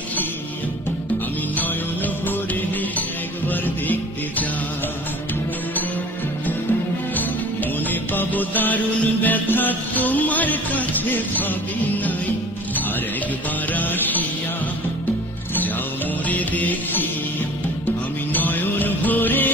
দেখি আমি নয়ন ভরে একবার দেখতে যাই। মনে পাবো দারুণ ব্যথা তোমার কাছে ভাবি নাই, আর একবার আসিয়া যাও মোরে দেখি আমি নয়ন ভরে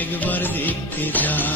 একবার দেখতে যাই।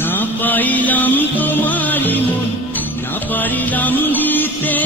না পাইলাম তোমারি মন, না পারিলাম দিতে,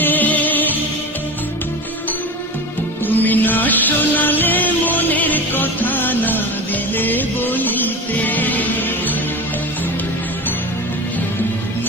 তুমি না শোনালে মনের কথা, না দিলে বলিতে।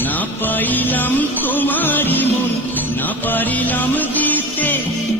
না পাইলাম তোমারি মন, না পারিলাম দিতে,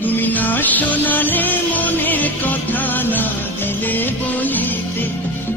তুমি না শোনালে মনের কথা, না দিলে বলিতে।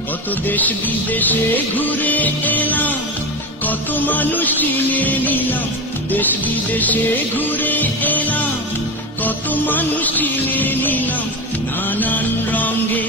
কত দেশ বিদেশে ঘুরে এলাম, কত মানুষ চিনে নিলাম, দেশ বিদেশে ঘুরে এলাম, কত মানুষ চিনে নিলাম। নানান রঙে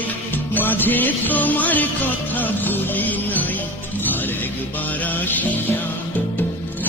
মাঝে তোমার কথা ভুলি নাই, আর একবার আসিয়া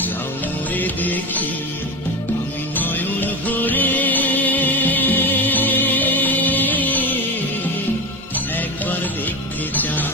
যাও মোরে দেখি আমি নয়ন ভরে একবার দেখতে চাই।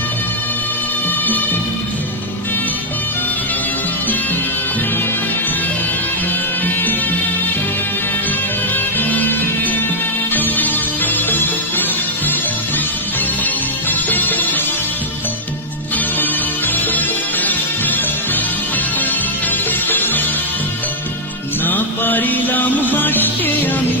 না পারিলাম হাসতে আমি,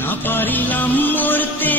না পারিলাম মরতে,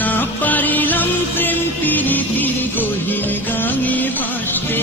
না পারিলাম প্রেম প্রীতির গহীন গাঙে ভাসতে।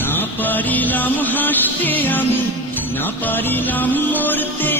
না পারিলাম হাসতে আমি, না পারিলাম মরতে,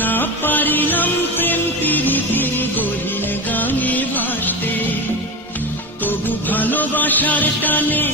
না পারিলাম প্রেম প্রীতির গহীন গাঙে ভাসতে। তবু ভালোবাসার টানে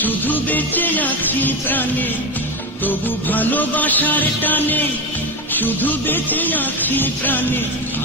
শুধু বেঁচে আছি প্রাণে, তবু ভালোবাসার টানে শুধু বেঁচে আছি প্রাণে।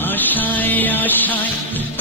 আশায় আশায়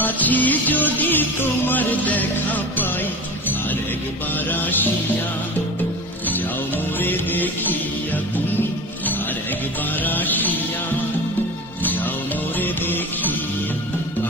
আছি যদি তোমার দেখা পাই, আর একবার আসিয়া যাও মোরে দেখিয়া তুমি, আর একবার আসিয়া যাও মোরে দেখিয়া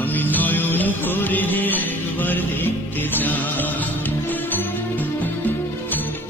আমি নয়ন করে একবার দেখতে যাই।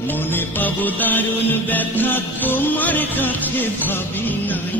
মনে পাবো দারুণ ব্যথা তোমার কাছে ভাবি নাই,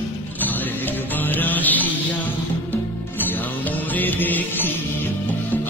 আর একবার আসিয়া যাও মোরে দেখি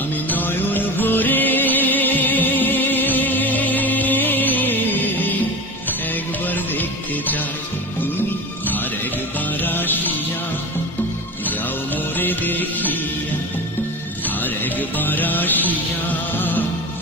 আমি নয়ন ভরে একবার দেখতে চাই। তুমি আর একবার আসিয়া যাও মোরে দেখিয়া, আর একবার আসিয়া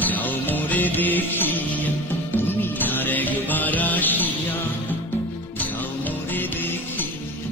যাও মোরে দেখিয়া, তুমি আর একবার আসিয়া যাও মোরে দেখিয়া,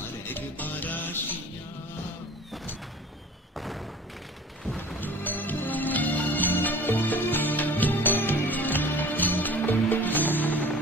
আর একবার আসিয়া।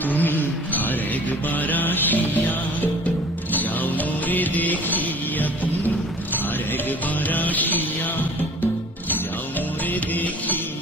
তুমি আর একবার আসিয়া যাও মোরে দেখিয়া, তুমি আর একবার আসিয়া যাও মোরে দেখিয়া।